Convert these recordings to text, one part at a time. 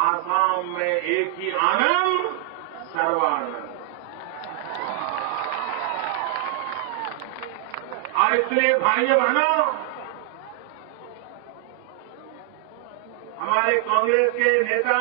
आसाम में एक ही आनंद, सर्वानंद। और इसलिए भाइयों बहनों, हमारे कांग्रेस के नेता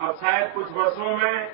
अब शायद कुछ वर्षों में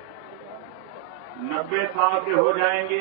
90 साल के हो जाएंगे।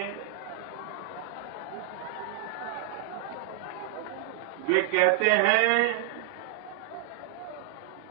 वे कहते हैं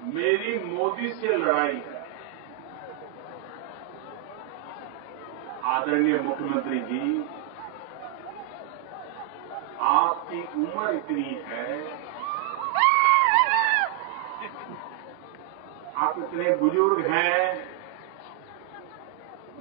मेरी मोदी से लड़ाई है। आदरणीय मुख्यमंत्री जी, आपकी उम्र इतनी है, आप इतने बुजुर्ग हैं,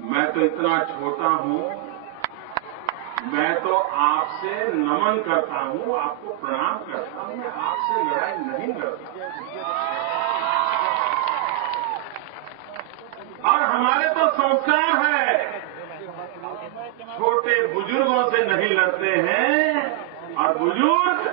मैं तो इतना छोटा हूं, मैं तो आपसे नमन करता हूं, आपको प्रणाम करता हूं, मैं आपसे लड़ाई नहीं लड़ता। और हमारे तो संस्कार है, छोटे बुजुर्गों से नहीं लड़ते हैं और बुजुर्ग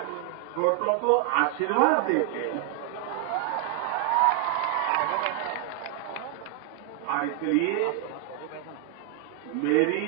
छोटों को आशीर्वाद देते हैं। और इसलिए मेरी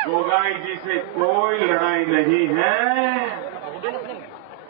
गोगाई जी से कोई लड़ाई नहीं है।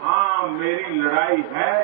हाँ, मेरी लड़ाई है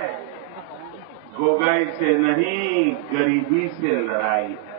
गोगाई से नहीं, गरीबी से लड़ाई है।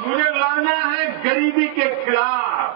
मुझे लड़ना है गरीबी के खिलाफ,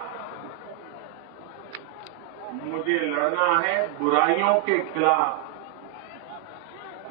मुझे लड़ना है बुराइयों के खिलाफ,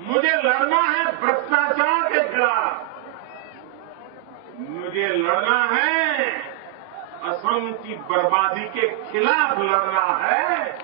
मुझे लड़ना है भ्रष्टाचार के खिलाफ, मुझे लड़ना है असम की बर्बादी के खिलाफ लड़ना है।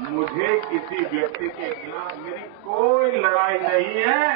मुझे किसी व्यक्ति के खिलाफ मेरी कोई लड़ाई नहीं है।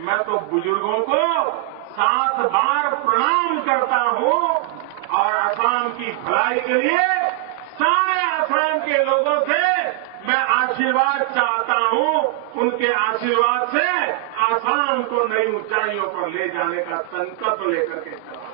मैं तो बुजुर्गों को 7 बार प्रणाम करता हूं और असम की भलाई के लिए सारे असम के लोगों से मैं आशीर्वाद चाहता हूं। उनके आशीर्वाद से असम को नई ऊंचाइयों पर ले जाने का संकल्प लेकर के चला।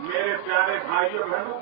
मेरे प्यारे भाइयों बहनों,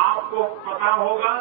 आपको पता होगा,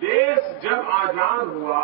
देश जब आजाद हुआ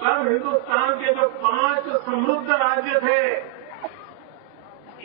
तब हिंदुस्तान के जो 5 समृद्ध राज्य थे,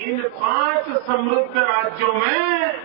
इन 5 समृद्ध राज्यों में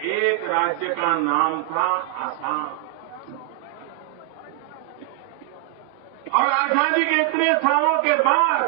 एक राज्य का नाम था आसाम। और आजादी के इतने सालों के बाद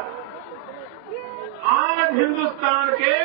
आज हिंदुस्तान के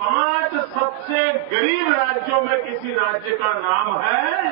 5 सबसे गरीब राज्यों में किसी राज्य का नाम है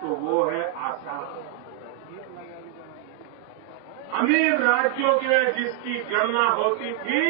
तो वो है आसाम। अमीर राज्यों की जिसकी गणना होती थी,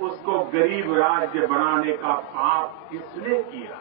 उसको गरीब राज्य बनाने का पाप किसने किया?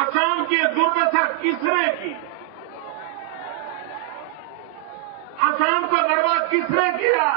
असम की दुर्दशा किसने की? असम को बर्बाद किसने किया?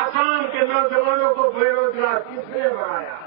असम के नौजवानों को बेरोजगार किसने बनाया?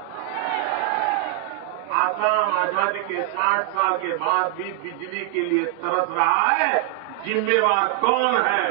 असम आजादी के 60 साल के बाद भी बिजली के लिए तरस रहा है, जिम्मेवार कौन है?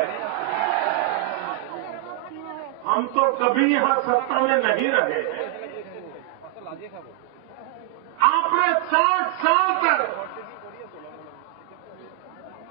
हम तो कभी यहां सत्ता में नहीं रहे हैं। आपने 60 साल तक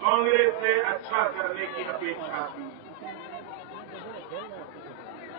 कांग्रेस से अच्छा करने की अपेक्षा की।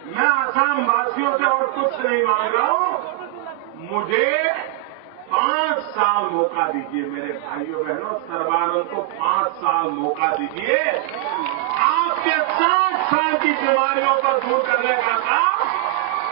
मैं असम वासियों से और कुछ नहीं मांग रहा हूं, मुझे 5 साल मौका दीजिए। मेरे भाइयों बहनों, सर्बानंद को 5 साल मौका दीजिए। आपके 60 साल की बीमारियों को दूर करने का काम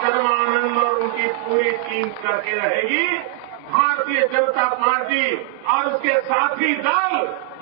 सर्बानंद और उनकी पूरी टीम करके रहेगी। भारतीय जनता पार्टी और उसके साथी दल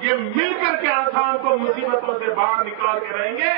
ये मिलकर के आसाम को मुसीबतों से बाहर निकाल के रहेंगे,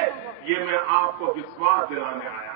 ये मैं आपको विश्वास दिलाने आया।